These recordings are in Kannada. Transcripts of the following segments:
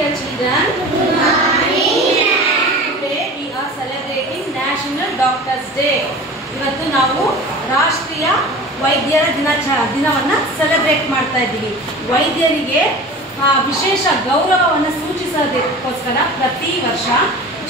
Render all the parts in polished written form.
dear children. Good morning. Today we are celebrating National Doctors Day. ಇವತ್ತು ನಾವು ರಾಷ್ಟ್ರೀಯ ವೈದ್ಯರ ದಿನವನ್ನು ಸೆಲೆಬ್ರೇಟ್ ಮಾಡ್ತಾ ಇದ್ದೀವಿ. ವೈದ್ಯರಿಗೆ ವಿಶೇಷ ಗೌರವವನ್ನು ಸೂಚಿಸೋದಕ್ಕೋಸ್ಕರ ಪ್ರತಿ ವರ್ಷ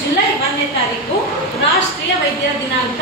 ಜುಲೈ 1ನೇ ತಾರೀಕು ರಾಷ್ಟ್ರೀಯ ವೈದ್ಯರ ದಿನ ಅಂತ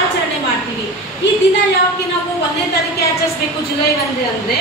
ಆಚರಣೆ ಮಾಡ್ತೀವಿ. ಈ ದಿನ ಯಾಕೆ ನಾವು 1ನೇ ತಾರೀಕಿಗೆ ಆಚರಿಸಬೇಕು ಜುಲೈ 1 ಅಂದರೆ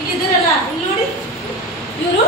ಇಲ್ಲಿದ್ದಾರಲ್ಲ, ಇಲ್ಲಿ ನೋಡಿ, ಇವರು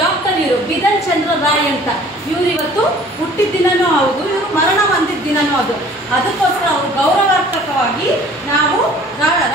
ಡಾಕ್ಟರ್ ಬಿದಲ್ ಚಂದ್ರ ರಾಯ್ ಅಂತ. ಇವರು ಇವತ್ತು ಹುಟ್ಟಿದ ದಿನನೂ ಹೌದು, ಇವರು ಮರಣ ಹೊಂದಿದ ದಿನನೂ ಹೌದು. ಅದಕ್ಕೋಸ್ಕರ ಅವರು ಗೌರವಾರ್ಥಕವಾಗಿ ನಾವು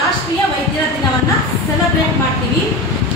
ರಾಷ್ಟ್ರೀಯ ವೈದ್ಯರ ದಿನವನ್ನು ಸೆಲೆಬ್ರೇಟ್ ಮಾಡ್ತೀವಿ.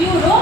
ಇವರು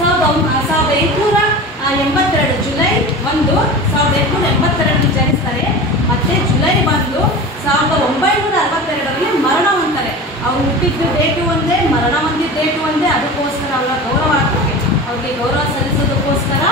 1882 ಜುಲೈ 1 1882 ಜನಿಸ್ತಾರೆ. ಮತ್ತು ಜುಲೈ 1 1962ರಲ್ಲಿ ಮರಣ ಹೊಂದ್ತಾರೆ. ಅವ್ರು ಹುಟ್ಟಿದ ಡೇಟು ಒಂದೇ, ಮರಣ ಹೊಂದಿದ ಡೇಟು ಒಂದೇ. ಅದಕ್ಕೋಸ್ಕರ ಅವರ ಗೌರವಾರ್ಥಕ್ಕೆ ಅವ್ರಿಗೆ ಗೌರವ ಸಲ್ಲಿಸೋದಕ್ಕೋಸ್ಕರ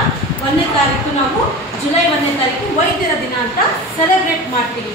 1ನೇ ತಾರೀಕು ನಾವು ಜುಲೈ 1ನೇ ತಾರೀಕು ವೈದ್ಯರ ದಿನ ಅಂತ ಸೆಲೆಬ್ರೇಟ್ ಮಾಡ್ತೀವಿ.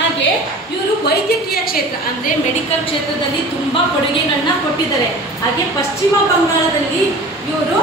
ಹಾಗೆ ಇವರು ವೈದ್ಯಕೀಯ ಕ್ಷೇತ್ರ ಅಂದರೆ ಮೆಡಿಕಲ್ ಕ್ಷೇತ್ರದಲ್ಲಿ ತುಂಬ ಕೊಡುಗೆಗಳನ್ನ ಕೊಟ್ಟಿದ್ದಾರೆ. ಹಾಗೆ ಪಶ್ಚಿಮ ಬಂಗಾಳದಲ್ಲಿ ಇವರು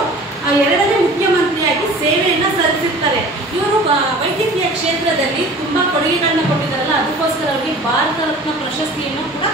2ನೇ ಮುಖ್ಯಮಂತ್ರಿಯಾಗಿ ಸೇವೆಯನ್ನು ಸಲ್ಲಿಸಿರ್ತಾರೆ. ಇವರು ವೈದ್ಯಕೀಯ ಕ್ಷೇತ್ರದಲ್ಲಿ ತುಂಬ ಕೊಡುಗೆಗಳನ್ನ ಕೊಟ್ಟಿದ್ದಾರಲ್ಲ, ಅದಕ್ಕೋಸ್ಕರ ಅವರಿಗೆ ಭಾರತ ರತ್ನ ಪ್ರಶಸ್ತಿಯನ್ನು ಕೂಡ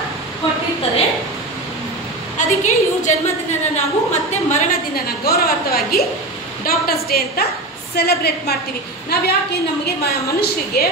ಕೊಟ್ಟಿರ್ತಾರೆ. ಅದಕ್ಕೆ ಇವ್ರ ಜನ್ಮದಿನನ ನಾವು ಮತ್ತೆ ಮರಣ ದಿನನ ಗೌರವಾರ್ಥವಾಗಿ ಡಾಕ್ಟರ್ಸ್ ಡೇ ಅಂತ ಸೆಲೆಬ್ರೇಟ್ ಮಾಡ್ತೀವಿ. ನಾವು ಯಾಕೆ ನಮಗೆ ಮನುಷ್ಯರಿಗೆ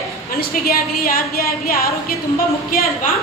ಆಗಲಿ ಯಾರಿಗೆ ಆಗಲಿ ಆರೋಗ್ಯ ತುಂಬ ಮುಖ್ಯ ಅಲ್ವಾ?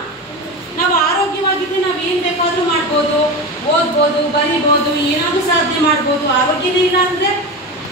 ನಾವು ಆರೋಗ್ಯವಾಗಿದ್ದರೆ ನಾವು ಏನು ಬೇಕಾದರೂ ಮಾಡ್ಬೋದು, ಓದ್ಬೋದು, ಬರಿಬೋದು, ಏನಾದರೂ ಸಾಧನೆ ಮಾಡ್ಬೋದು. ಆರೋಗ್ಯನೇ ಇಲ್ಲ ಅಂದರೆ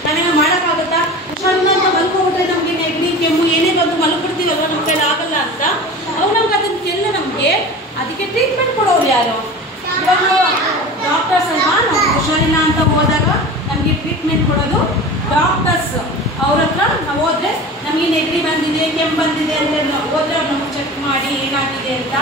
ನಾವೇನೋ ಮಾಡೋಕ್ಕಾಗುತ್ತಾ? ಹುಷಾರಿಲ್ಲ ಅಂತ ಮಲ್ಕೊಬಿಟ್ರೆ ನಮಗೆ ನೆಗಡಿ ಕೆಮ್ಮು ಏನೇ ಬಂದು ಮಲ್ಕೊಡ್ತೀವಲ್ವ, ನಮ್ಮ ಕೈಲಿ ಆಗಲ್ಲ ಅಂತ. ಅವ್ರು ನಮ್ಗೆ ಅದಕ್ಕೆಲ್ಲ ನಮಗೆ ಅದಕ್ಕೆ ಟ್ರೀಟ್ಮೆಂಟ್ ಕೊಡೋರು ಯಾರು? ಇವಾಗ ಡಾಕ್ಟರ್ಸ್ ಅಲ್ವಾ. ನಾವು ಹುಷಾರಿಲ್ಲ ಅಂತ ಹೋದಾಗ ನಮಗೆ ಟ್ರೀಟ್ಮೆಂಟ್ ಕೊಡೋದು ಡಾಕ್ಟರ್ಸ್. ಅವ್ರ ಹತ್ರ ನಾವು ಹೋದ್ರೆ ನಮಗೆ ನೆಗಡಿ ಬಂದಿದೆ, ಕೆಮ್ಮು ಬಂದಿದೆ ಅಂತ ಹೋದ್ರೆ ಅವ್ರು ನಮಗೆ ಚೆಕ್ ಮಾಡಿ ಏನಾಗಿದೆ ಅಂತ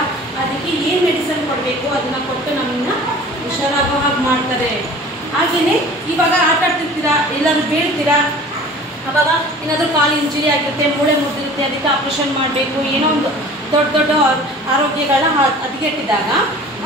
ಅದಕ್ಕೆ ಏನು ಮೆಡಿಸಿನ್ ಕೊಡಬೇಕು ಅದನ್ನು ಕೊಟ್ಟು ನಮ್ಮನ್ನ ಹುಷಾರಾಗೋ ಹಾಗೆ ಮಾಡ್ತಾರೆ. ಹಾಗೆಯೇ ಇವಾಗ ಆಟ ಆಡ್ತಿರ್ತೀರಾ, ಎಲ್ಲರೂ ಬೀಳ್ತೀರಾ, ಅವಾಗ ಏನಾದರೂ ಕಾಲು ಇಂಜುರಿ ಆಗಿರುತ್ತೆ, ಮೂಳೆ ಮುರಿದಿರುತ್ತೆ, ಅದಕ್ಕೆ ಆಪ್ರೇಷನ್ ಮಾಡಬೇಕು, ಏನೋ ಒಂದು ದೊಡ್ಡ ಆರೋಗ್ಯಗಳನ್ನ ಹದಗೆಟ್ಟಿದಾಗ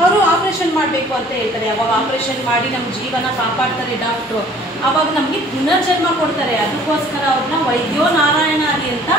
ಅವರು ಆಪ್ರೇಷನ್ ಮಾಡಬೇಕು ಅಂತ ಹೇಳ್ತಾರೆ. ಅವಾಗ ಆಪ್ರೇಷನ್ ಮಾಡಿ ನಮ್ಮ ಜೀವನ ಕಾಪಾಡ್ತಾರೆ ಡಾಕ್ಟ್ರು. ಆವಾಗ ನಮಗೆ ಪುನರ್ಜನ್ಮ ಕೊಡ್ತಾರೆ. ಅದಕ್ಕೋಸ್ಕರ ಅವ್ರನ್ನ ವೈದ್ಯೋ ನಾರಾಯಣಾದಿ ಅಂತ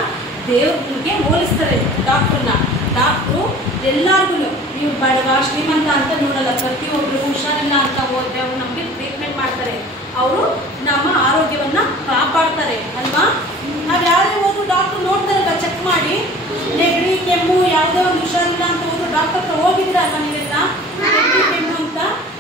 ದೇವ್ರಿಗೆ ಹೋಲಿಸ್ತಾರೆ ಡಾಕ್ಟ್ರನ್ನ. ಡಾಕ್ಟ್ರು ಎಲ್ಲರಿಗೂ ನೀವು ಬಡವ ಶ್ರೀಮಂತ ಅಂತ ನೋಡಲ್ಲ, ಪ್ರತಿಯೊಬ್ಬರಿಗೂ ಹುಷಾರಿಲ್ಲ ಅಂತ ಹೋದ್ರೆ ಅವರು ನಮಗೆ ಟ್ರೀಟ್ಮೆಂಟ್ ಮಾಡ್ತಾರೆ. ಅವರು ನಮ್ಮ ಆರೋಗ್ಯವನ್ನು ಕಾಪಾಡ್ತಾರೆ ಅಲ್ವಾ? ನಾವು ಯಾರೇ ಹೋದ್ರು ಡಾಕ್ಟ್ರು ನೋಡ್ತಾರಲ್ಲ, ಚೆಕ್ ಮಾಡಿ ನೆಗಡಿ ಕೆಮ್ಮು ಯಾವುದೋ ಒಂದು ಹುಷಾರಿಲ್ಲ ಅಂತ ಹೋದ್ರು ಡಾಕ್ಟರ್ ಹತ್ರ ಹೋಗಿದ್ದೀರ ಅಲ್ವಾ ನೀವೆಲ್ಲ? ನೆಗಡಿ ಕೆಮ್ಮು ಅಂತ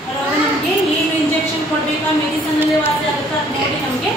ಅವಾಗ ನಮಗೆ ಏನು ಇಂಜೆಕ್ಷನ್ ಕೊಡಬೇಕಾ, ಮೆಡಿಸನಲ್ಲಿ ವಾಸಿ ಆಗುತ್ತಾ ಅದು ನೋಡಿ ನಮಗೆ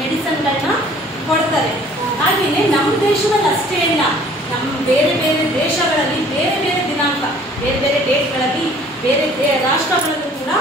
ಮೆಡಿಸನ್ಗಳನ್ನ ಕೊಡ್ತಾರೆ. ಹಾಗೆಯೇ ನಮ್ಮ ದೇಶದಲ್ಲಿ ಅಷ್ಟೇ ಇಲ್ಲ, ನಮ್ಮ ಬೇರೆ ಬೇರೆ ದೇಶಗಳಲ್ಲಿ ಬೇರೆ ಬೇರೆ ದಿನಾಂಕ, ಬೇರೆ ಬೇರೆ ಡೇಟ್ಗಳಲ್ಲಿ ಬೇರೆ ರಾಷ್ಟ್ರಗಳಲ್ಲೂ ಕೂಡ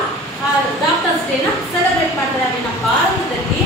ಡಾಕ್ಟರ್ಸ್ ಡೇನ ಸೆಲೆಬ್ರೇಟ್ ಮಾಡ್ತಾರೆ. ಹಾಗೆ ನಮ್ಮ ಭಾರತದಲ್ಲಿ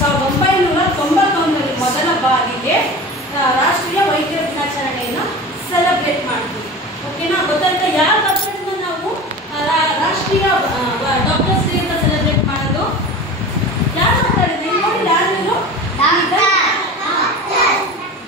1991ರಲ್ಲಿ ಮೊದಲ ಬಾರಿಗೆ ರಾಷ್ಟ್ರೀಯ ವೈದ್ಯರ ದಿನಾಚರಣೆಯನ್ನು ಸೆಲೆಬ್ರೇಟ್ ಮಾಡ್ತೀವಿ. ಓಕೆನಾ? ಗೊತ್ತಾಯ್ತಾ? ಯಾವ ವರ್ಷದಿಂದ ನಾವು ರಾಷ್ಟ್ರೀಯ ಡಾಕ್ಟರ್ಸ್ ಡೇ ಅಂತ ಸೆಲೆಬ್ರೇಟ್ ಮಾಡೋದು? ಯಾರು ಮಾತಾಡಿದ್ರಿ ನೋಡಿ? ಯಾರು?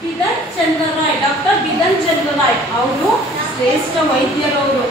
ಬಿದಲ್ ಚಂದ್ರ ರಾಯ್. ಡಾಕ್ಟರ್ ಬಿದಲ್ ಚಂದ್ರ ರಾಯ್ ಅವರು ಶ್ರೇಷ್ಠ ವೈದ್ಯರವರು,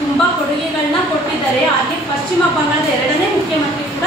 ತುಂಬ ಕೊಡುಗೆಗಳನ್ನ ಕೊಟ್ಟಿದ್ದಾರೆ. ಹಾಗೆ ಪಶ್ಚಿಮ ಬಂಗಾಳದ 2ನೇ ಮುಖ್ಯಮಂತ್ರಿ ಕೂಡ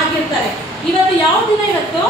ಆಗಿರ್ತಾರೆ. ಇವತ್ತು ಯಾವ ದಿನ? ಇವತ್ತು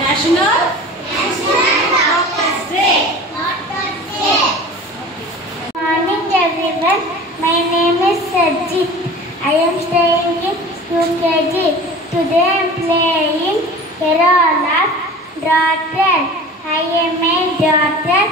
national doctors day. Morning everyone, my name is Sajit. I am staying in UKG. Today I am playing a role of daughter. I am a daughter.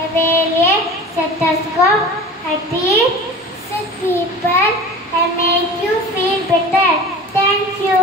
I wear a stethoscope. I treat sick people. I make you feel better. Thank you.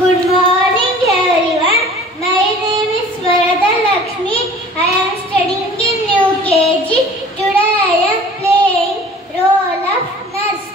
Good morning everyone. My name is Varada Lakshmi. I am studying in UKG. Today I am playing role of nurse.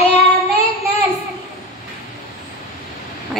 I am a nurse.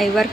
I work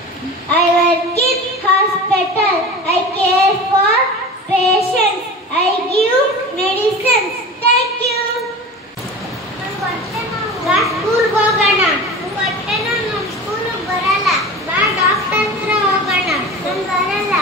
in hospital. I care for patients. I give medicines. Thank you. School ಹೋಗೋಣ. ನಮ್ಮ ಸ್ಕೂಲ್ ಬರಲ್ಲ. ಬಾ ಡಾಕ್ಟರ್ ಹತ್ರ ಹೋಗೋಣ. ನಾನು ಬರಲ್ಲ.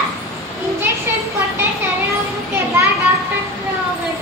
ಇಂಜೆಕ್ಷನ್ ಕೊಟ್ಟೆ ಸರಿ ಹೋಗಕ್ಕೆ. ಬಾ ಡಾಕ್ಟರ್ ಹತ್ರ ಹೋಗೋಣ.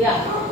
ನಮಸ್ತೆ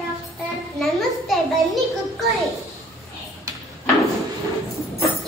ಡಾಕ್ಟರ್. ನಮಸ್ತೆ, ಬನ್ನಿ ಕುತ್ಕೊಳ್ಳಿ.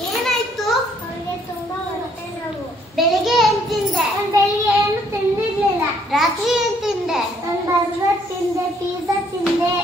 ಏನಾಯ್ತು? ಅವರಿಗೆ ತುಂಬಾ ಹೊಟ್ಟೆ ನೋವು. ಬೆಳಿಗ್ಗೆ ಏನ್ ತಿಂದೆ? ಬೆಳಿಗ್ಗೆ ಏನು ತಿಂದಿರ್ಲಿಲ್ಲ. ರಾತ್ರಿ ಏನ್ ತಿಂದೆ? ನಾನು ಬರ್ಗರ್ ತಿಂದೆ, ಪಿಜ್ಜಾ ತಿಂದೆ.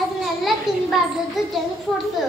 ಅದನ್ನೆಲ್ಲ ತಿನ್ಬಾರ್ದು, ಜಂಕ್ ಫುಡ್ಸ್.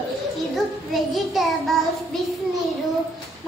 ಇದು ವೆಜಿಟೇಬಲ್ಸ್, ಬಿಸಿನೀರು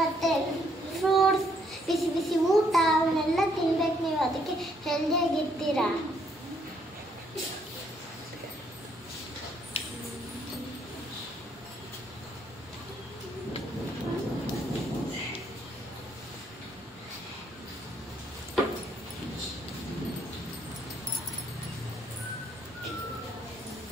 ಮತ್ತೆ ಫ್ರೂಟ್ಸ್, ಬಿಸಿ ಬಿಸಿ ಊಟ ಅವನ್ನೆಲ್ಲ ತಿನ್ಬೇಕು ನೀವು. ಅದಕ್ಕೆ ಹೆಲ್ದಿಯಾಗಿರ್ತೀರಾ.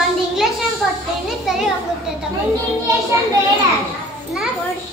ಒಂದು ಇಂಗ್ಲಿಷ್ ಕೊಡ್ತೀನಿ, ಸರಿ ಹೋಗುತ್ತೆ. ಇಂಗ್ಲಿಷ್ ಬೇಡ,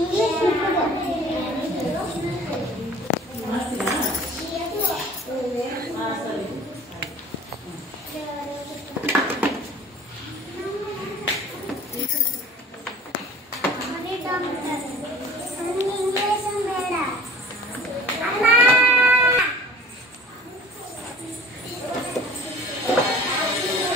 ಇಂಗ್ಲಿಷ್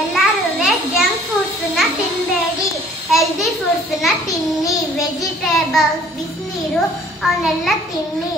ಎಲ್ಲರೂ ಜಂಕ್ ಫುಡ್ಸ್ನ ತಿನ್ನಬೇಡಿ, ಹೆಲ್ದಿ ಫುಡ್ಸ್ನ ತಿನ್ನಿ. ವೆಜಿಟೇಬಲ್ಸ್, ಬಿಸಿನೀರು ಅವನ್ನೆಲ್ಲ ತಿನ್ನಿ.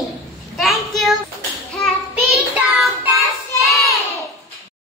Thank you.